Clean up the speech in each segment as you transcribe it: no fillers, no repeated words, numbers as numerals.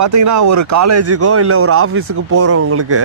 பார்த்தீங்கன்னா ஒரு காலேஜுக்கோ இல்லை ஒரு ஆஃபீஸுக்கு போகிறவங்களுக்கு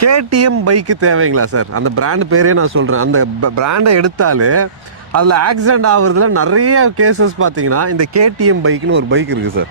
கேடிஎம் பைக்கு தேவைங்களா சார்? அந்த பிராண்ட் பேரே நான் சொல்கிறேன். அந்த பிராண்டை எடுத்தாலே அதில் ஆக்சிடெண்ட் ஆகுறதுல நிறைய கேசஸ் பார்த்தீங்கன்னா இந்த கேடிஎம் பைக்குன்னு ஒரு பைக் இருக்குது சார்.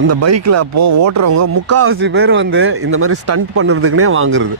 அந்த பைக்கில் அப்போது ஓட்டுறவங்க முக்கால்வாசி பேர் வந்து இந்த மாதிரி ஸ்டண்ட் பண்ணுறதுக்குனே வாங்குறது.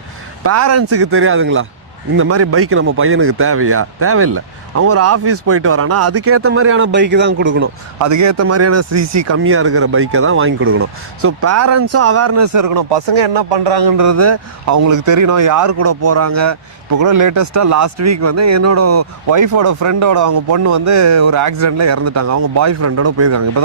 பேரண்ட்ஸுக்கு தெரியாதுங்களா இந்த மாதிரி பைக் நம்ம பையனுக்கு தேவையா? தேவையில்லை. அவன் ஒரு ஆஃபீஸ் போயிட்டு வரானா அதுக்கேற்ற மாதிரியான பைக்கு தான் கொடுக்கணும். அதுக்கேற்ற மாதிரியான சிசி கம்மியாக இருக்கிற பைக்கை தான் வாங்கி கொடுக்கணும். ஸோ பேரண்ட்ஸும் அவேர்னஸ் இருக்கணும். பசங்க என்ன பண்ணுறாங்கன்றது அவங்களுக்கு தெரியணும். யார் கூட போகிறாங்க. இப்போ கூட லேட்டஸ்ட்டாக லாஸ்ட் வீக் வந்து என்னோடய ஒய்ஃபோட ஃப்ரெண்டோட அவங்க பொண்ணு வந்து ஒரு ஆக்சிடெண்ட்டில் இறந்துட்டாங்க. அவங்க பாய் ஃப்ரெண்டோட போயிருக்காங்க. இப்போ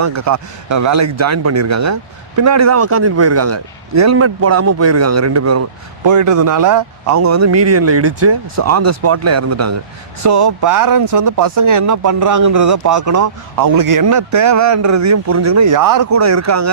தான் வேலைக்கு ஜாயின் பண்ணியிருக்காங்க. பின்னாடி தான் உக்காந்துட்டு போயிருக்காங்க. ஹெல்மெட் போடாமல் போயிருக்காங்க. 2 பேரும் போயிட்டதுனால அவங்க வந்து மீடியனில் இடித்து ஆன் த ஸ்பாட்டில் இறந்துட்டாங்க. ஸோ பேரண்ட்ஸ் வந்து பசங்க என்ன பண்ணுறாங்கன்றத பார்க்கணும். அவங்களுக்கு என்ன தேவைன்றதையும் புரிஞ்சுக்கணும். யார் கூட இருக்காங்க,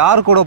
யார் கூட